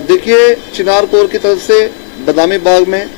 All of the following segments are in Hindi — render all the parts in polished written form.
देखिए, चिनार कोर की तरफ से बदामी बाग में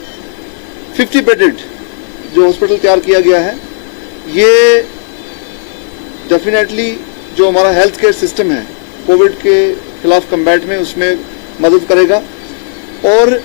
50 बेडेड जो हॉस्पिटल तैयार किया गया है, ये डेफिनेटली जो हमारा हेल्थ केयर सिस्टम है कोविड के खिलाफ कम्बैट में उसमें मदद करेगा। और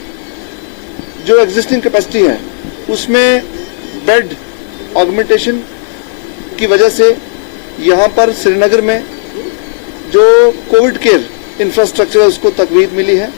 जो एग्जिस्टिंग कैपेसिटी है उसमें बेड ऑगमेंटेशन की वजह से यहाँ पर श्रीनगर में जो कोविड केयर इंफ्रास्ट्रक्चर है उसको तकवीद मिली है।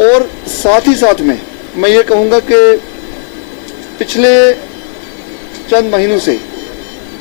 और साथ ही साथ में मैं ये कहूँगा कि पिछले चंद महीनों से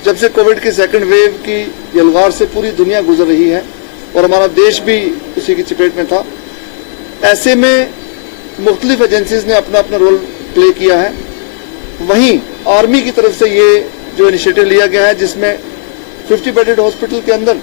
जब से कोविड की सेकंड वेव की यलगार से पूरी दुनिया गुजर रही है और हमारा देश भी उसी की चपेट में था, ऐसे में मुख्तलिफ एजेंसीज ने अपना अपना रोल प्ले किया है। वहीं आर्मी की तरफ से ये जो इनिशिएटिव लिया गया है जिसमें 50 बेडेड हॉस्पिटल के अंदर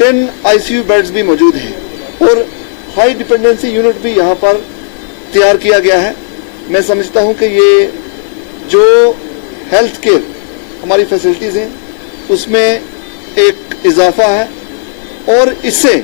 10 ICU बेड्स भी मौजूद हैं और हाई डिपेंडेंसी यूनिट भी यहाँ पर तैयार किया गया है। मैं समझता हूँ कि ये जो हेल्थ केयर हमारी फैसिलिटीज हैं उसमें एक इजाफा है और इससे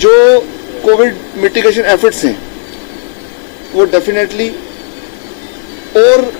जो कोविड मिटिगेशन एफर्ट्स हैं वो डेफिनेटली और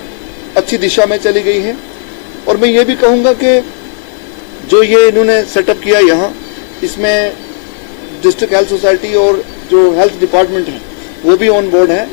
अच्छी दिशा में चली गई हैं। और मैं ये भी कहूँगा कि जो ये इन्होंने सेटअप किया यहाँ, इसमें डिस्ट्रिक्ट हेल्थ सोसाइटी और जो हेल्थ डिपार्टमेंट है वो भी ऑन बोर्ड है।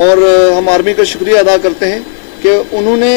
और हम आर्मी का शुक्रिया अदा करते हैं कि उन्होंने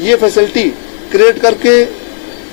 ये फैसिलिटी क्रिएट करके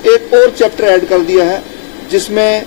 एक और चैप्टर ऐड कर दिया है जिसमें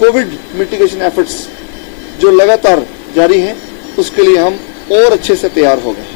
कोविड मिटिगेशन एफर्ट्स जो लगातार जारी हैं उसके लिए हम और अच्छे से तैयार हो गए।